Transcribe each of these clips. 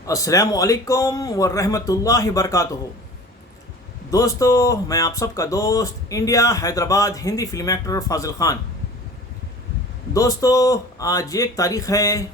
अस्सलामुअलैकुम वरहमतुल्लाहि वबरकातुहू। दोस्तों, मैं आप सबका दोस्त India Hyderabad Hindi film actor Fazil Khan. दोस्तों, आज 1 तारीख़ है,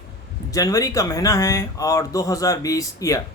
जनवरी का महीना है और 2020 ईयर।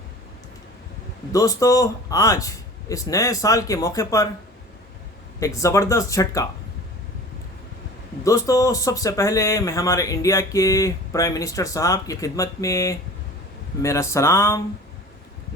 दोस्तों, आज इस नए साल के मौके पर एक ज़बरदस्त झटका। दोस्तों, सबसे पहले मैं हमारे इंडिया के प्राइम मिनिस्टर साहब की खिदमत में मेरा सलाम,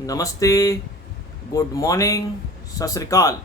नमस्ते, गुड मॉर्निंग, सत श्री अकाल।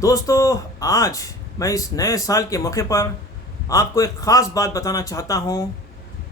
दोस्तों, आज मैं इस नए साल के मौके पर आपको एक ख़ास बात बताना चाहता हूँ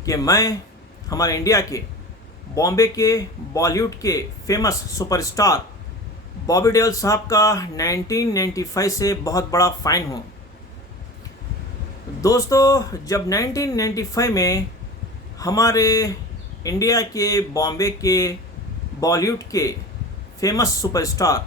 कि मैं हमारे इंडिया के बॉम्बे के बॉलीवुड के फेमस सुपरस्टार बॉबी देओल साहब का 1995 से बहुत बड़ा फ़ैन हूँ। दोस्तों, जब 1995 में हमारे इंडिया के बॉम्बे के बॉलीवुड के फेमस सुपरस्टार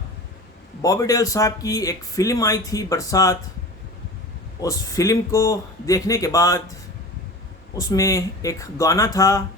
बॉबी देओल साहब की एक फ़िल्म आई थी बरसात। उस फिल्म को देखने के बाद उसमें एक गाना था,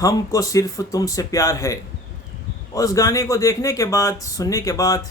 हमको सिर्फ तुमसे प्यार है। उस गाने को देखने के बाद, सुनने के बाद,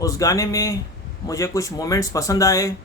उस गाने में मुझे कुछ मोमेंट्स पसंद आए,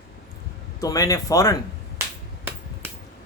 तो मैंने फ़ौरन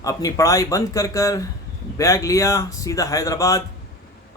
अपनी पढ़ाई बंद कर बैग लिया, सीधा हैदराबाद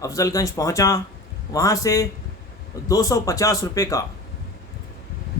अफजलगंज पहुंचा। वहां से 250 रुपये का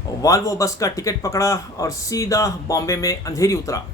वाल्वो बस का टिकट पकड़ा और सीधा बॉम्बे में अंधेरी उतरा।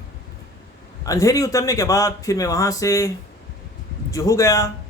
अंधेरी उतरने के बाद फिर मैं वहां से जुहू गया।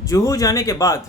जुहू जाने के बाद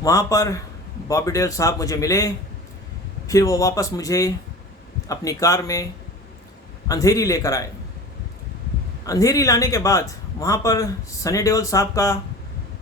वहां पर बॉबी देओल साहब मुझे मिले। फिर वो वापस मुझे अपनी कार में अंधेरी लेकर आए। अंधेरी लाने के बाद वहाँ पर सनी देओल साहब का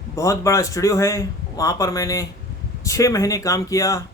बहुत बड़ा स्टूडियो है। वहाँ पर मैंने 6 महीने काम किया।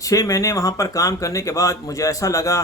6 महीने वहाँ पर काम करने के बाद मुझे ऐसा लगा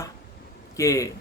कि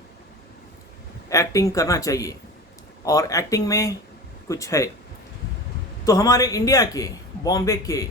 एक्टिंग करना चाहिए और एक्टिंग में कुछ है। तो हमारे इंडिया के बॉम्बे के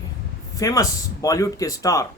फेमस बॉलीवुड के स्टार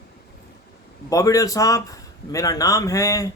बॉबी देओल साहब, मेरा नाम है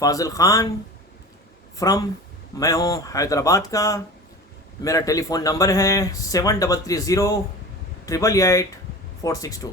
फाजिल ख़ान फ्रॉम, मैं हूँ हैदराबाद का। मेरा टेलीफ़ोन नंबर है 7330888462।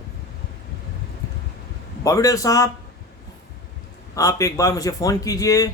बॉबी देओल साहब, आप एक बार मुझे फ़ोन कीजिए,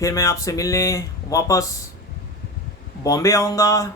फिर मैं आपसे मिलने वापस बॉम्बे आऊँगा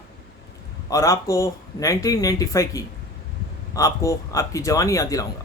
और आपको 1995 की आपको आपकी जवानी याद दिलाऊँगा।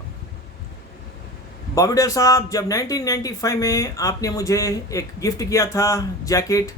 बॉबी देओल साहब, जब 1995 में आपने मुझे एक गिफ्ट किया था जैकेट,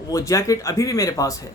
वो जैकेट अभी भी मेरे पास है।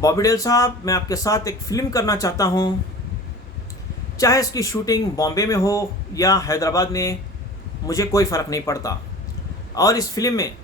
बॉबी देओल साहब, मैं आपके साथ एक फ़िल्म करना चाहता हूँ, चाहे इसकी शूटिंग बॉम्बे में हो या हैदराबाद में, मुझे कोई फ़र्क नहीं पड़ता। और इस फिल्म में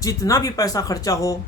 जितना भी पैसा खर्चा हो,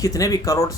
कितने भी करोड़,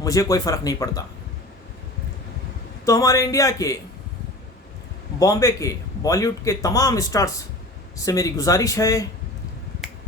मुझे कोई फ़र्क नहीं पड़ता। तो हमारे इंडिया के बॉम्बे के बॉलीवुड के तमाम स्टार्स से मेरी गुजारिश है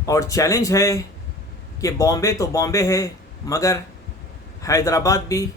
और चैलेंज है कि बॉम्बे तो बॉम्बे है, मगर हैदराबाद भी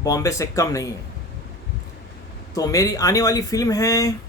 बॉम्बे से कम नहीं है। तो मेरी आने वाली फ़िल्म है,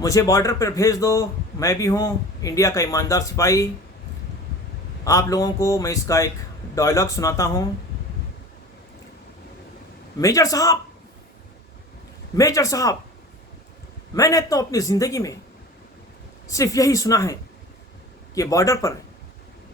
मुझे बॉर्डर पर भेज दो। मैं भी हूँ इंडिया का ईमानदार सिपाही। आप लोगों को मैं इसका एक डायलॉग सुनाता हूँ। मेजर साहब, मेजर साहब, मैंने तो अपनी ज़िंदगी में सिर्फ यही सुना है कि बॉर्डर पर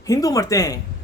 हिंदू मरते हैं,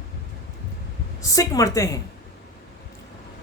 सिख मरते हैं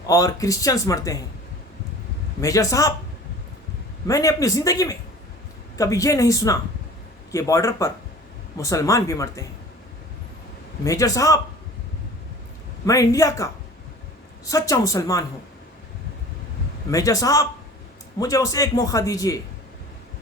और क्रिश्चियंस मरते हैं। मेजर साहब, मैंने अपनी ज़िंदगी में कभी ये नहीं सुना कि बॉर्डर पर मुसलमान भी मरते हैं। मेजर साहब, मैं इंडिया का सच्चा मुसलमान हूँ। मेजर साहब, मुझे बस एक मौका दीजिए,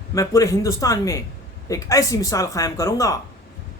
मैं पूरे हिंदुस्तान में एक ऐसी मिसाल कायम करूँगा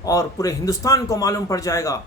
और पूरे हिंदुस्तान को मालूम पड़ जाएगा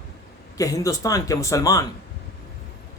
कि हिंदुस्तान के मुसलमान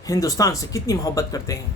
हिंदुस्तान से कितनी मोहब्बत करते हैं।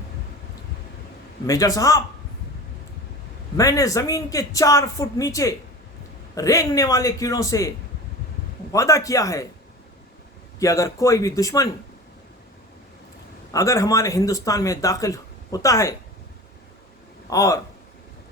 मेजर साहब, मैंने ज़मीन के 4 फुट नीचे रेंगने वाले कीड़ों से वादा किया है कि अगर कोई भी दुश्मन अगर हमारे हिंदुस्तान में दाखिल होता है और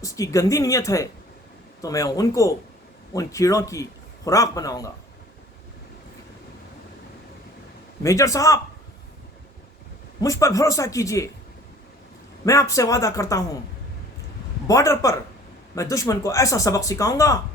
उसकी गंदी नीयत है, तो मैं उनको उन कीड़ों की खुराक बनाऊंगा। मेजर साहब, मुझ पर भरोसा कीजिए। मैं आपसे वादा करता हूं, बॉर्डर पर मैं दुश्मन को ऐसा सबक सिखाऊंगा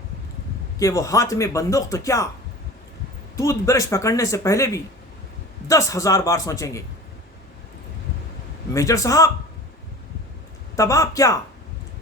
कि वो हाथ में बंदूक तो क्या, टूथब्रश पकड़ने से पहले भी 10,000 बार सोचेंगे। मेजर साहब, तब आप क्या,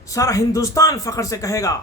सारा हिंदुस्तान फख्र से कहेगा,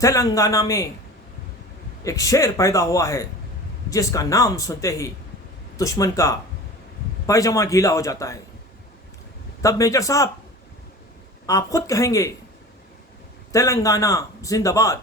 तेलंगाना में एक शेर पैदा हुआ है जिसका नाम सुनते ही दुश्मन का पैजामा गीला हो जाता है। तब मेजर साहब, आप खुद कहेंगे, तेलंगाना जिंदाबाद,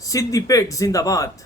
सिद्दीपेट जिंदाबाद,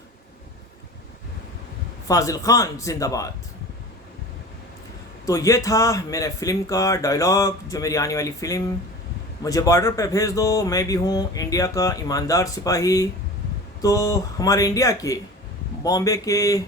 फाजिल खान जिंदाबाद। तो ये था मेरे फिल्म का डायलॉग, जो मेरी आने वाली फ़िल्म, मुझे बॉर्डर पर भेज दो, मैं भी हूँ इंडिया का ईमानदार सिपाही। तो हमारे इंडिया के, बॉम्बे के,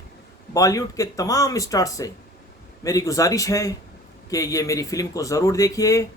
बॉलीवुड के तमाम स्टार्स से मेरी गुजारिश है कि ये मेरी फ़िल्म को ज़रूर देखिए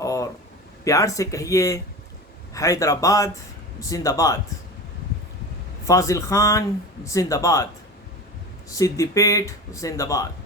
और प्यार से कहिए, हैदराबाद जिंदाबाद, फाजिल खान जिंदाबाद, सिद्दीपेट जिंदाबाद।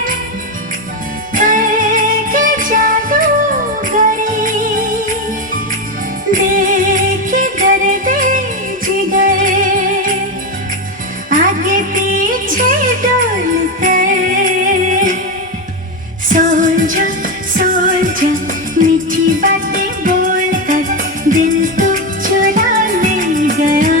मीठी बातें बोलकर दिल तो चुरा ले गया।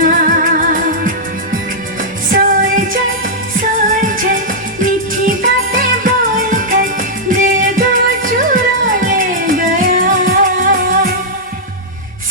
सोल्जर मीठी बातें बोलकर दिल तो चुरा ले गया।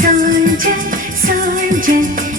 सोल्जर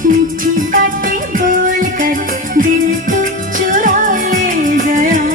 मीठी बातें बोलकर दिल तो चुरा ले गया।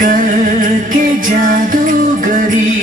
करके जादूगरी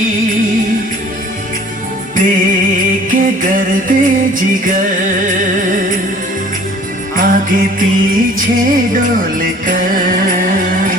देके दर्दे जिगर आगे पीछे डोल कर।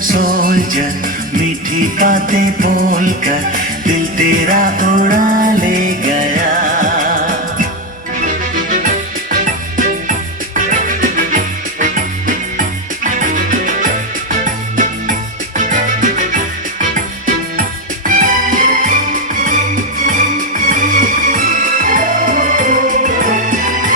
सोल्जर मीठी बातें बोलकर दिल तेरा उड़ा ले गया।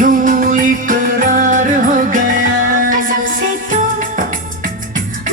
यूं इकरार हो गया। कसम से तू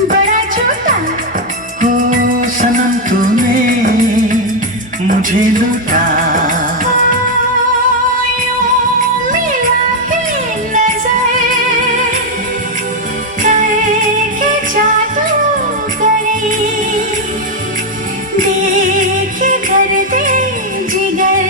बड़ा झूठा हो सनम, तूने मुझे लूटा। मिला के नजर करके जादूगरी देखे दर्दे जिगर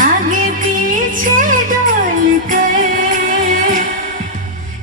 आगे पीछे डोल कर।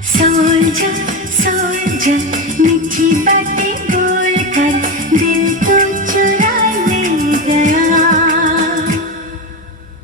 सोल्जर